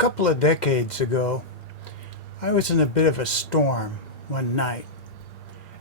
couple of decades ago, I was in a bit of a storm one night,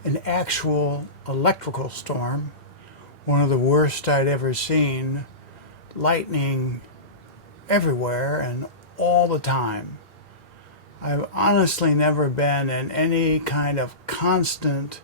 an actual electrical storm, one of the worst I'd ever seen, lightning everywhere and all the time. I've honestly never been in any kind of constant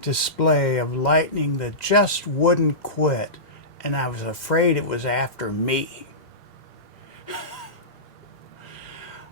display of lightning that just wouldn't quit, and I was afraid it was after me.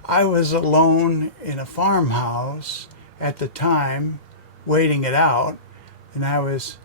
I was alone in a farmhouse at the time, waiting it out, and I was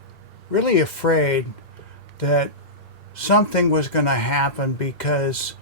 really afraid that something was going to happen because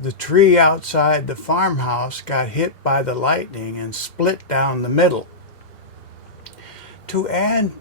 the tree outside the farmhouse got hit by the lightning and split down the middle. To add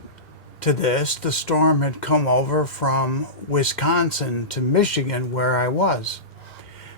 to this, the storm had come over from Wisconsin to Michigan, where I was,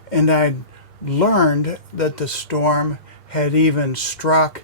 and I'd learned that the storm had even struck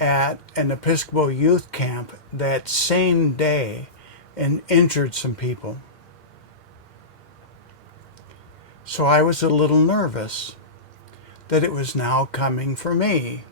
at an Episcopal youth camp that same day and injured some people. So I was a little nervous that it was now coming for me.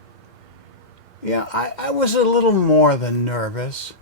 Yeah, I was a little more than nervous,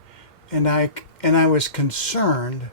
and I was concerned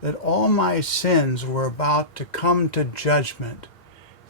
that all my sins were about to come to judgment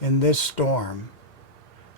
in this storm.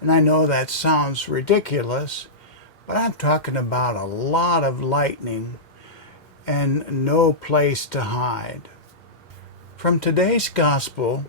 And I know that sounds ridiculous, but I'm talking about a lot of lightning and no place to hide. From today's gospel,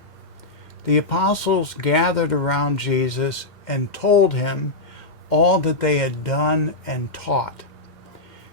the apostles gathered around Jesus and told him all that they had done and taught.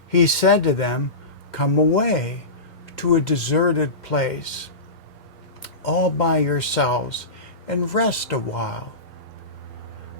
He said to them, "Come away to a deserted place, all by yourselves, and rest a while."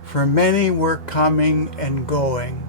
For many were coming and going,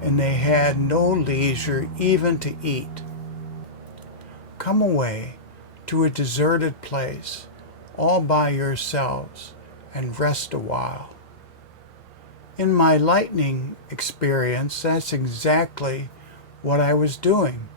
and they had no leisure even to eat. Come away to a deserted place, all by yourselves, and rest a while. In my lightning experience, that's exactly what I was doing.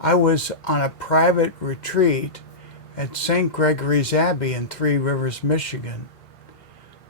I was on a private retreat at St. Gregory's Abbey in Three Rivers, Michigan.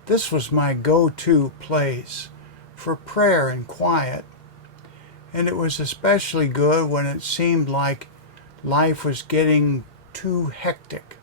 This was my go-to place for prayer and quiet, and it was especially good when it seemed like life was getting too hectic.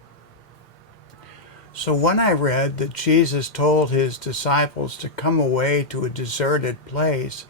So when I read that Jesus told his disciples to come away to a deserted place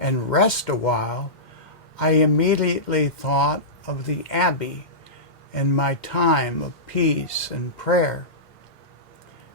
and rest a while, I immediately thought of the Abbey and my time of peace and prayer.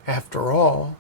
After all,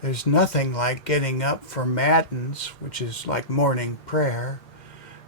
there's nothing like getting up for matins, which is like morning prayer,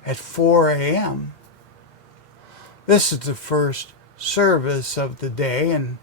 at 4 a.m. This is the first service of the day, and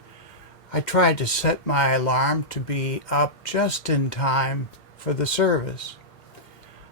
I tried to set my alarm to be up just in time for the service.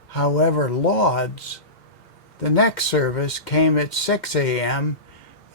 However, Lauds, the next service, came at 6 a.m.,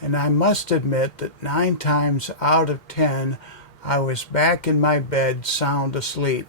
and I must admit that 9 times out of 10 I was back in my bed sound asleep,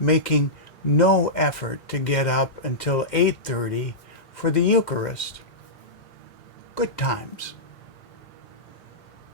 making no effort to get up until 8:30 for the Eucharist. Good times.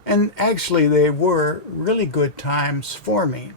And actually they were really good times for me.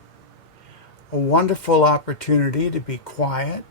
A wonderful opportunity to be quiet,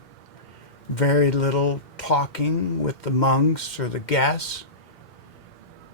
very little talking with the monks or the guests,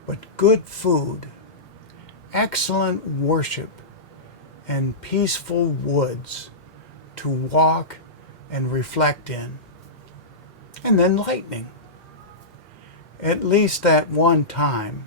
but good food, excellent worship, and peaceful woods to walk and reflect in. And then lightning. At least at one time,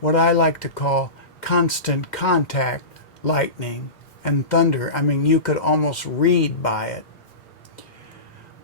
what I like to call constant contact lightning and thunder. I mean, you could almost read by it.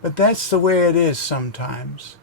But that's the way it is sometimes.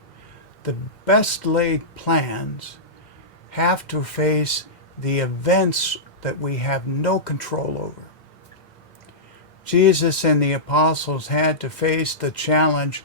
The best laid plans have to face the events that we have no control over. Jesus and the apostles had to face the challenge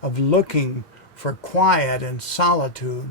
of looking for quiet and solitude,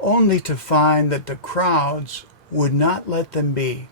only to find that the crowds would not let them be.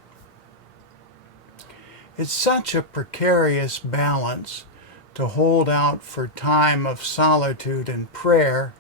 It's such a precarious balance to hold out for time of solitude and prayer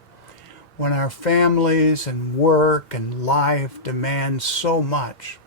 when our families and work and life demand so much.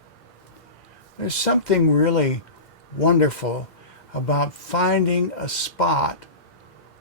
There's something really wonderful about finding a spot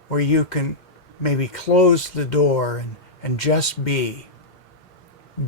where you can maybe close the door and just be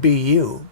you.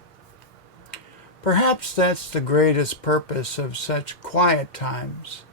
Perhaps that's the greatest purpose of such quiet times: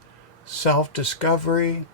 self-discovery,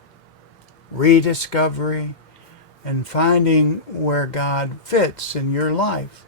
rediscovery, and finding where God fits in your life.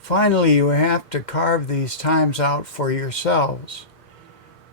Finally, you have to carve these times out for yourselves.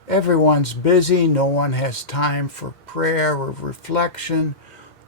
Everyone's busy. No one has time for prayer or reflection.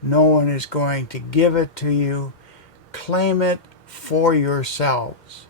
No one is going to give it to you. Claim it for yourselves.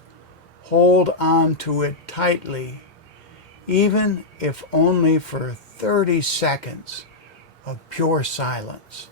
Hold on to it tightly, even if only for 30 seconds of pure silence.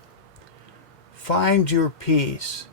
Find your peace,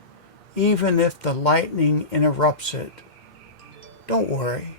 even if the lightning interrupts it. Don't worry,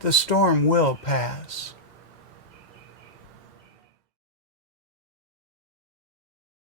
the storm will pass.